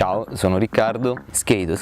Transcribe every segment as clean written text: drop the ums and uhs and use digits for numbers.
Ciao, sono Riccardo, skate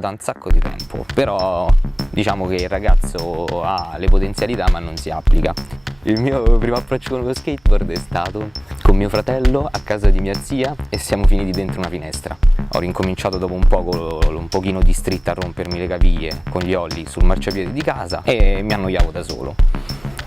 da un sacco di tempo, però diciamo che il ragazzo ha le potenzialità ma non si applica. Il mio primo approccio con lo skateboard è stato con mio fratello a casa di mia zia e siamo finiti dentro una finestra. Ho rincominciato dopo un po' con un pochino di street a rompermi le caviglie con gli ollie sul marciapiede di casa e mi annoiavo da solo.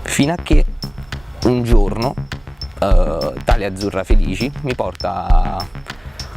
Fino a che un giorno tale Azzurra Felici mi porta a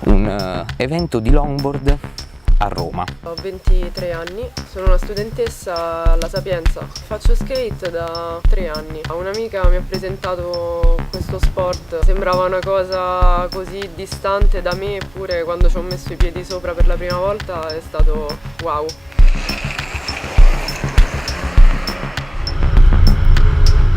un evento di longboard a Roma. Ho 23 anni, sono una studentessa alla Sapienza, faccio skate da 3 anni. Un'amica mi ha presentato questo sport, sembrava una cosa così distante da me, eppure quando ci ho messo i piedi sopra per la prima volta è stato wow.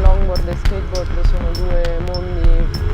Longboard e skateboard sono due mondi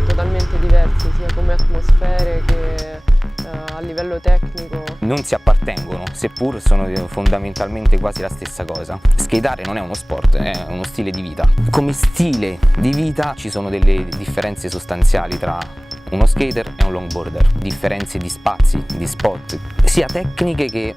totalmente diversi, sia come atmosfere che a livello tecnico. Non si appartengono, seppur sono fondamentalmente quasi la stessa cosa. Skateare non è uno sport, è uno stile di vita. Come stile di vita ci sono delle differenze sostanziali tra uno skater e un longboarder, differenze di spazi, di spot, sia tecniche che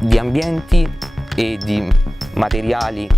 di ambienti e di materiali.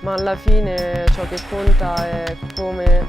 Ma alla fine ciò che conta è come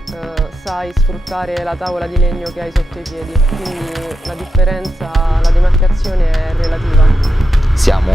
sai sfruttare la tavola di legno che hai sotto i piedi, quindi la differenza, la demarcazione è relativa. Siamo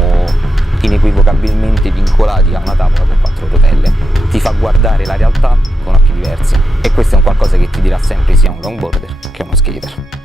inequivocabilmente vincolati a una tavola con 4 rotelle, ti fa guardare la realtà con occhi diversi e questo è un qualcosa che ti dirà sempre sia un longboarder che uno skater.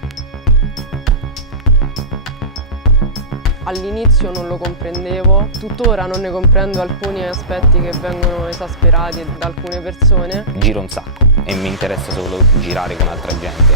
All'inizio non lo comprendevo, tuttora non ne comprendo alcuni aspetti che vengono esasperati da alcune persone. Giro un sacco e mi interessa solo girare con altra gente,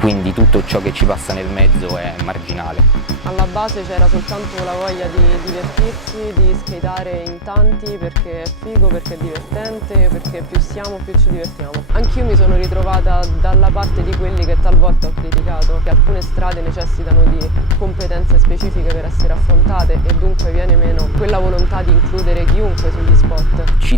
quindi tutto ciò che ci passa nel mezzo è marginale. Alla base c'era soltanto la voglia di divertirsi, di skateare in tanti perché è figo, perché è divertente, perché più siamo più ci divertiamo. Anch'io mi sono ritrovata dalla parte di quelli che talvolta ho criticato, che alcune strade necessitano di competenze specifiche per essere affrontate e dunque viene meno quella volontà di includere chiunque sugli spot. Ci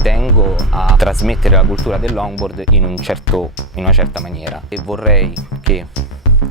tengo a trasmettere la cultura del longboard in una certa maniera e vorrei che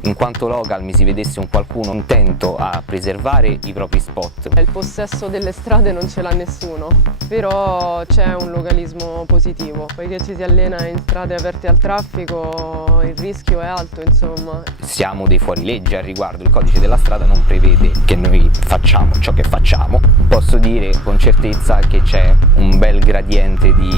in quanto local mi si vedesse un qualcuno intento a preservare i propri spot. Il possesso delle strade non ce l'ha nessuno, però c'è un localismo positivo, poiché ci si allena in strade aperte al traffico il rischio è alto, insomma. Siamo dei fuorilegge al riguardo, il codice della strada non prevede che noi facciamo ciò che facciamo. Posso dire con certezza che c'è un bel gradiente di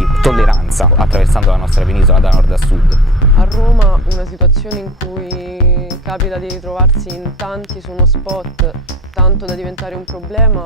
tolleranza attraversando la nostra penisola da nord a sud. A Roma una situazione in cui capita di ritrovarsi in tanti su uno spot, tanto da diventare un problema,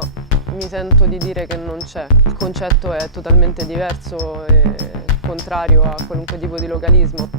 mi sento di dire che non c'è. Il concetto è totalmente diverso e contrario a qualunque tipo di localismo.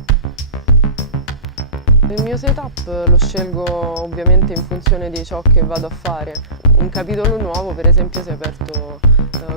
Il mio setup lo scelgo ovviamente in funzione di ciò che vado a fare. Un capitolo nuovo per esempio si è aperto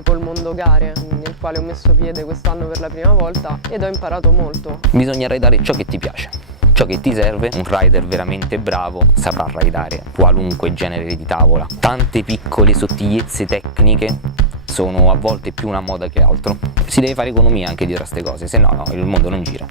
col mondo gare, nel quale ho messo piede quest'anno per la prima volta ed ho imparato molto. Bisogna raidare ciò che ti piace, ciò che ti serve. Un rider veramente bravo saprà raidare qualunque genere di tavola. Tante piccole sottigliezze tecniche sono a volte più una moda che altro. Si deve fare economia anche dietro a queste cose, se no il mondo non gira.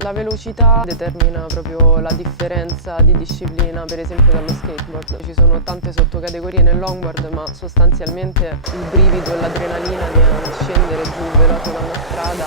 La velocità determina proprio la differenza di disciplina, per esempio dallo skateboard. Ci sono tante sottocategorie nel longboard, ma sostanzialmente il brivido e l'adrenalina di scendere giù veloce da una strada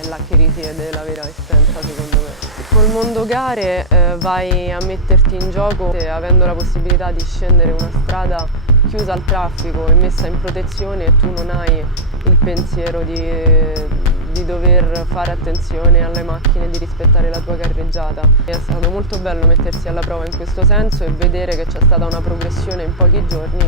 è là che risiede la vera essenza, secondo me. Col mondo gare vai a metterti in gioco avendo la possibilità di scendere una strada chiusa al traffico e messa in protezione e tu non hai il pensiero di dover fare attenzione alle macchine, di rispettare la tua carreggiata. È stato molto bello mettersi alla prova in questo senso e vedere che c'è stata una progressione in pochi giorni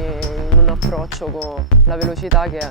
in un approccio con la velocità, che è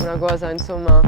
una cosa insomma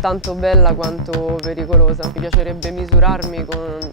tanto bella quanto pericolosa. Mi piacerebbe misurarmi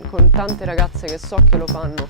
con tante ragazze che so che lo fanno.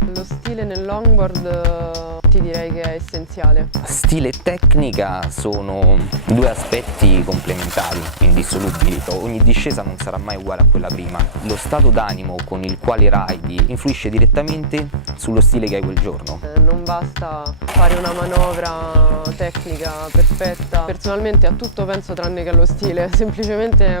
Lo stile nel longboard ti direi che è essenziale. Stile e tecnica sono due aspetti complementari, indissolubili. Ogni discesa non sarà mai uguale a quella prima. Lo stato d'animo con il quale ridi influisce direttamente sullo stile che hai quel giorno. Non basta fare una manovra tecnica perfetta. Personalmente a tutto penso tranne che allo stile, semplicemente a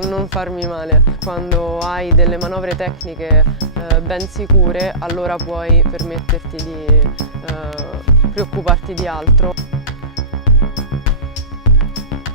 non farmi male. Quando hai delle manovre tecniche ben sicure, allora puoi permetterti di preoccuparti di altro.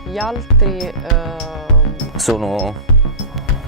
Gli altri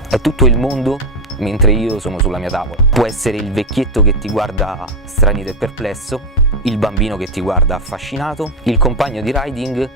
è tutto il mondo mentre io sono sulla mia tavola. Può essere il vecchietto che ti guarda stranito e perplesso, il bambino che ti guarda affascinato, il compagno di riding.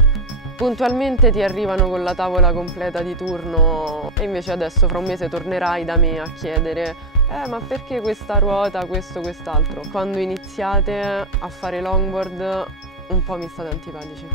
Puntualmente ti arrivano con la tavola completa di turno e invece adesso fra un mese tornerai da me a chiedere ma perché questa ruota, questo, quest'altro? Quando iniziate a fare longboard un po' mi state antipatici.